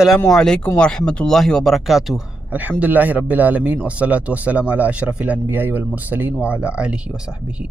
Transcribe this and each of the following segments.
அஸ்ஸலாமு அலைக்கும் வரஹ்மத்துல்லாஹி வபரகாத்துஹ். அல்ஹம்துலில்லாஹி ரப்பில் ஆலமீன் வஸ்ஸலாத்து வஸ்ஸலாம் அலா அஷ்ரஃபில் அன்பியாஇ வல் முர்சலீன் வ அலா ஆலிஹி வஸஹ்பிஹி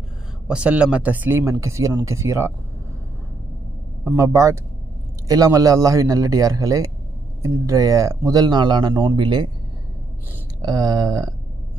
வஸல்லம தஸ்லீமன் கஸீரன் கஸீரா. அம்மா பஅத். எல்லாம் அல்ல அல்லாஹ்வின் நல்லடியார்களே, இன்றைய முதல் நாளான நோன்பிலே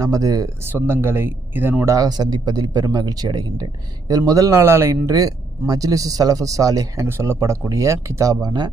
நமது சொந்தங்களை இதனூடாக சந்திப்பதில் பெருமகிழ்ச்சி அடைகின்றேன். இதில் முதல் நாளான இன்று மஜ்லிஸ் சலஃபுஸ் சாலிஹ் என்று சொல்லப்படக்கூடிய கிதாபான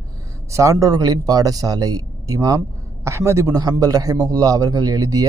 சான்றோர்களின் பாடசாலை இமாம் அஹ்மத் இப்னு ஹம்பல் ரஹிமஹுல்லா அவர்கள் எழுதிய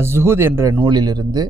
அஸ்ஸுஹூத் என்ற நூலிலிருந்து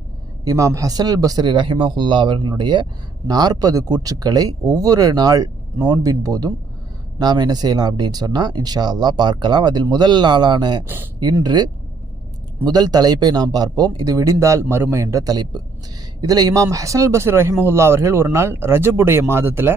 இமாம் ஹசன் அல் பஸ்ரி ரஹிமஹுல்லா அவர்களுடைய 40 கூற்றுக்களை ஒவ்வொரு நாள் நோன்பின் போதும் நாம் என்ன செய்யலாம் அப்படின்னு சொன்னால் இன்ஷா அல்லாஹ் பார்க்கலாம். அதில் முதல் நாளான இன்று முதல் தலைப்பை நாம் பார்ப்போம். இது விடிந்தால் மறுமை என்ற தலைப்பு. இதில் இமாம் ஹசன் அல் பஸ்ரி ரஹிமஹுல்லா அவர்கள் ஒரு நாள் ரஜபுடைய மாதத்தில்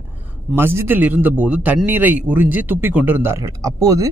மஸ்ஜிதில் இருந்தபோது தண்ணீரை உறிஞ்சி துப்பி கொண்டிருந்தார்கள். அப்போது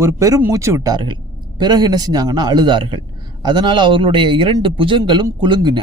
ஒரு பெரும் மூச்சு விட்டார்கள். பிறகு என்ன செஞ்சாங்கன்னா அழுதார்கள். அதனால் அவர்களுடைய 2 புஜங்களும் குலுங்கின.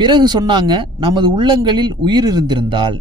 பிறகு சொன்னாங்க, நமது உள்ளங்களில் உயிர் இருந்திருந்தால்,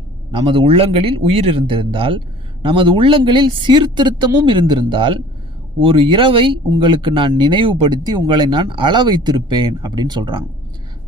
நமது உள்ளங்களில் சீர்திருத்தமும் இருந்திருந்தால் ஒரு இரவை உங்களுக்கு நான் நினைவுபடுத்தி உங்களை நான் அள வைத்திருப்பேன் அப்படின்னு சொல்றாங்க.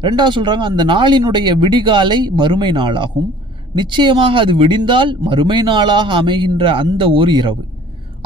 2வது சொல்றாங்க, அந்த நாளினுடைய விடிகாலை மறுமை நாளாகும். நிச்சயமாக அது விடிந்தால் மறுமை நாளாக அமைகின்ற அந்த ஒரு இரவு,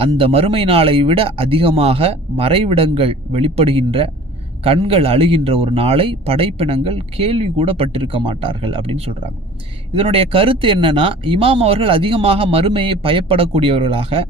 அந்த மறுமை நாளை விட அதிகமாக மறைவிடங்கள் வெளிப்படுகின்ற, கண்கள் அழுகின்ற ஒரு நாளை படைப்பினங்கள் கேள்வி கூட பட்டிருக்க மாட்டார்கள் அப்படின்னு சொல்றாங்க. இதனுடைய கருத்து என்னன்னா, இமாம் அவர்கள் அதிகமாக மறுமையை பயப்படக்கூடியவர்களாக,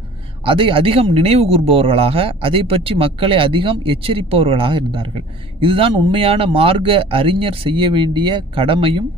அதை அதிகம் நினைவு கூர்பவர்களாக, அதை பற்றி மக்களை அதிகம் எச்சரிப்பவர்களாக இருந்தார்கள். இதுதான் உண்மையான மார்க்க அறிஞர் செய்ய வேண்டிய கடமையும்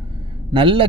நல்ல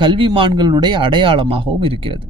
கல்விமான்களுடைய அடையாளமாகவும் இருக்கிறது.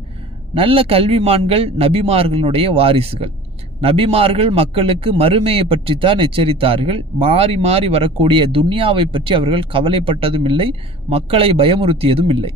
நல்ல கல்விமான்கள் நபிமார்களுடைய வாரிசுகள். நபிமார்கள் மக்களுக்கு மறுமையை பற்றித்தான் எச்சரித்தார்கள். மாறி மாறி வரக்கூடிய துன்யாவை பற்றி அவர்கள் கவலைப்பட்டதும் இல்லை, மக்களை பயமுறுத்தியதும் இல்லை.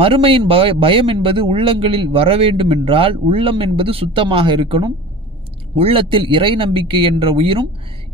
மறுமையின் பயம் என்பது உள்ளங்களில் வர வேண்டும் என்றால் உள்ளம் என்பது சுத்தமாக இருக்கணும். உள்ளத்தில் இறை நம்பிக்கை என்ற உயிரும்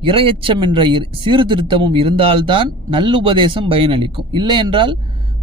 இறையச்சம் என்ற சீர்திருத்தமும் இருந்தால்தான் நல்லுபதேசம் பயனளிக்கும். இல்லை என்றால்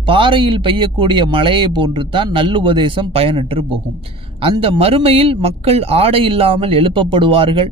பாறையில் பெய்யக்கூடிய மழையை போன்று தான் நல்லுபதேசம் பயனற்று போகும். அந்த மறுமையில் மக்கள் ஆடை இல்லாமல் எழுப்பப்படுவார்கள்.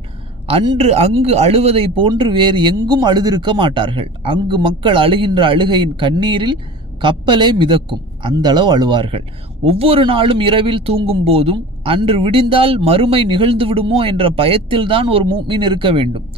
அங்கு அழுவதை போன்று வேறு எங்கும் அழுதிருக்க மாட்டார்கள். அங்கு மக்கள் அழுகின்ற அழுகையின் கண்ணீரில் கப்பலே மிதக்கும், அந்த அளவு அழுவார்கள். ஒவ்வொரு நாளும் இரவில் தூங்கும் போதும் அன்று விடிந்தால் மறுமை நிகழ்ந்து விடுமோ என்ற பயத்தில் தான் ஒரு முஃமின் இருக்க வேண்டும்.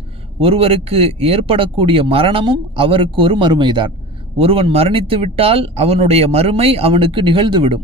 ஒருவருக்கு ஏற்படக்கூடிய மரணமும் அவருக்கு ஒரு மறுமைதான். ஒருவன் மரணித்து விட்டால் அவனுடைய மறுமை அவனுக்கு நிகழ்ந்துவிடும்.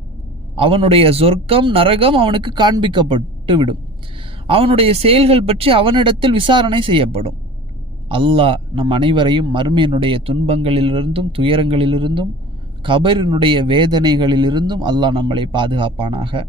அவனுடைய சொர்க்கம் நரகம் அவனுக்கு காண்பிக்கப்பட்டு விடும். அவனுடைய செயல்கள் பற்றி அவனிடத்தில் விசாரணை செய்யப்படும். அல்லாஹ் நம் அனைவரையும் மறுமையினுடைய துன்பங்களிலிருந்தும் துயரங்களிலிருந்தும் கபரினுடைய வேதனைகளிலிருந்தும் அல்லாஹ் நம்மளை பாதுகாப்பானாக.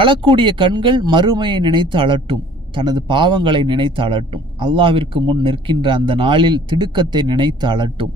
அழக்கூடிய கண்கள் மறுமையை நினைத்து அழட்டும், தனது பாவங்களை நினைத்து அழட்டும். அல்லாஹ்விற்கு முன் நிற்கின்ற அந்த நாளில் திடுக்கத்தை நினைத்து அழட்டும்.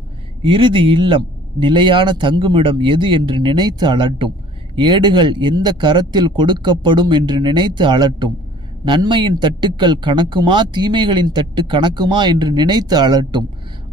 இறுதி இல்லம், நிலையான தங்குமிடம் எது என்று நினைத்து அழட்டும். ஏடுகள் எந்த கரத்தில் கொடுக்கப்படும் என்று நினைத்து அழட்டும். நன்மையின் தட்டுக்கள் கணக்குமா, தீமைகளின் தட்டு கணக்குமா என்று நினைத்து அழட்டும்.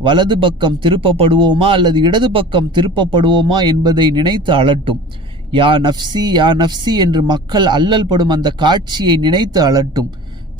வலது பக்கம் திருப்பப்படுவோமா அல்லது இடது பக்கம் திருப்பப்படுவோமா என்பதை நினைத்து அழட்டும். யா நஃப்சி யா நஃப்சி என்று மக்கள் அல்லல் படும் அந்த காட்சியை நினைத்து அழட்டும்.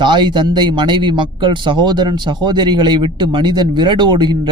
தாய் தந்தை மனைவி மக்கள் சகோதரன் சகோதரிகளை விட்டு மனிதன் விரடோடுகின்ற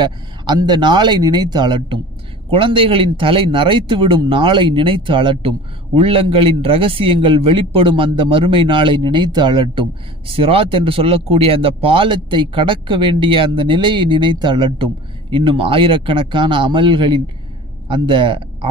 அந்த நாளை நினைத்து அழட்டும். குழந்தைகளின் தலை நரைத்துவிடும் நாளை நினைத்து அழட்டும். உள்ளங்களின் ரகசியங்கள் வெளிப்படும் அந்த மறுமை நாளை நினைத்து அழட்டும். சிராத் என்று சொல்லக்கூடிய அந்த பாலத்தை கடக்க வேண்டிய அந்த நிலையை நினைத்து அழட்டும். இன்னும் ஆயிரக்கணக்கான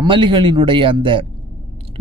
அமல்களினுடைய அந்த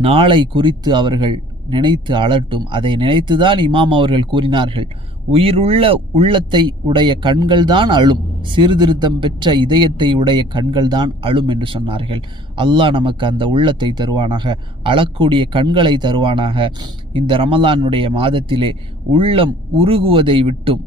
நாளை குறித்து அவர்கள் நினைத்து அழட்டும். அதை நினைத்துதான் இமாம் அவர்கள் கூறினார்கள், உயிருள்ள உள்ளத்தை உடைய கண்கள் தான் அழும், சீர்திருத்தம் பெற்ற இதயத்தை உடைய கண்கள் தான் அழும் என்று சொன்னார்கள். அல்லாஹ் நமக்கு அந்த உள்ளத்தை தருவானாக, அழக்கூடிய கண்களை தருவானாக. இந்த ரமலானுடைய மாதத்திலே உள்ளம் உருகுவதை விட்டும்,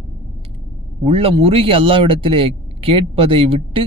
உள்ளம் உருகி அல்லாஹ்விடத்திலே கேட்பதை விட்டு,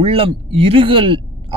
உள்ளம் இருகல்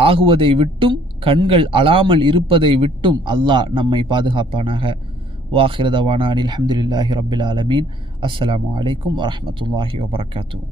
ஆகுவதை விட்டும், கண்கள் அழாமல் இருப்பதை விட்டும் அல்லாஹ் நம்மை பாதுகாப்பானாக. வாஹிர தவானா அனில் ஹம்துலில்லாஹி ரப்பில் ஆலமீன். அஸ்ஸலாமு அலைக்கும் வரஹ்மத்துல்லாஹி வபரகாத்துஹு.